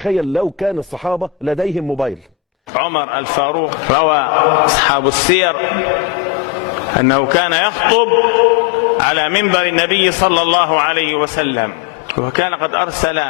تخيل لو كان الصحابة لديهم موبايل. عمر الفاروق روى أصحاب السير أنه كان يخطب على منبر النبي صلى الله عليه وسلم، وكان قد أرسل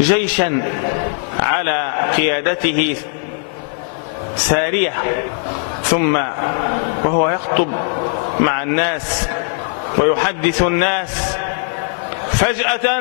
جيشا على قيادته سارية، ثم وهو يخطب مع الناس ويحدث الناس فجأة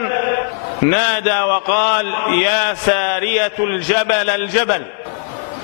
نادى وقال: يا سارية الجبل الجبل.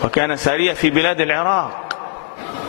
وكان سارية في بلاد العراق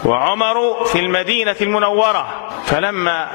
وعمر في المدينة المنورة. فلما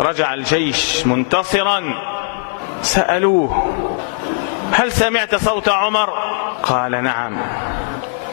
رجع الجيش منتصرا سألوه: هل سمعت صوت عمر؟ قال: نعم،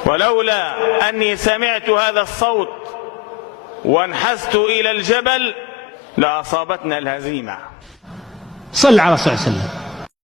ولولا أني سمعت هذا الصوت وانحزت إلى الجبل لأصابتنا الهزيمة. صلى على رسول الله صلى الله عليه وسلم.